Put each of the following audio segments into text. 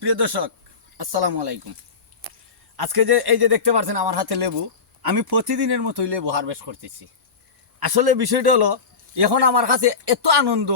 প্রিয় দর্শক, আসসালামু আলাইকুম। আজকে যে এই যে দেখতে পাচ্ছেন আমার হাতে লেবু, আমি প্রতিদিনের মতোই লেবু হারভেস্ট করতেছি। আসলে বিষয়টা হলো, এখন আমার কাছে এত আনন্দ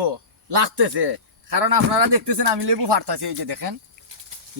লাগতেছে, কারণ আপনারা দেখতেছেন আমি লেবু ফাড়তাছি। এই যে দেখেন,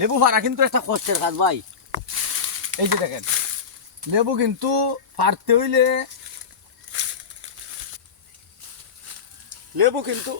লেবু ফাড়া কিন্তু একটা কষ্টের কাজ ভাই। এই যে দেখেন, লেবু কিন্তু ফাড়তে হইলে লেবু কিন্তু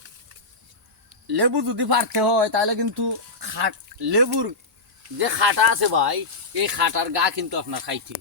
লেবু যদি ফাড়তে হয় তাহলে কিন্তু খাট লেবুর যে খাটা আছে ভাই, এই খাটার গা কিন্তু আপনার খাইতে,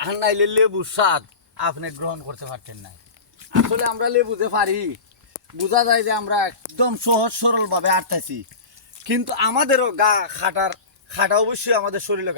আর নাইলে লেবুর স্বাদ আপনি গ্রহণ করতে পারতেন না। আসলে আমরা লেবু যে পারি, বোঝা যায় যে আমরা একদম সহজ সরলভাবে আটতাছি, কিন্তু আমাদেরও গা খাটা অবশ্যই আমাদের শরীরে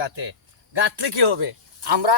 গাঁথলে কি হবে, আমরা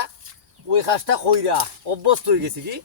ওই কাজটা কইরা অভ্যস্ত হয়ে গেছি কি।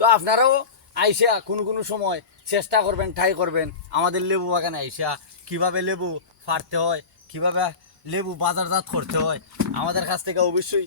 তো আপনারাও আইসা কোনো কোনো সময় চেষ্টা করবেন, ট্রাই করবেন আমাদের লেবু বাগানে আইসা কিভাবে লেবু ফাড়তে হয়, কিভাবে লেবু বাজারজাত করতে হয়। আমাদের কাছ থেকে অবশ্যই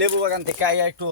লেবু বাগান থেকে আইয়া একটু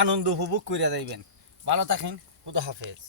আনন্দ উপভোগ করে যাইবেন। ভালো থাকেন, খুদা হাফেজ।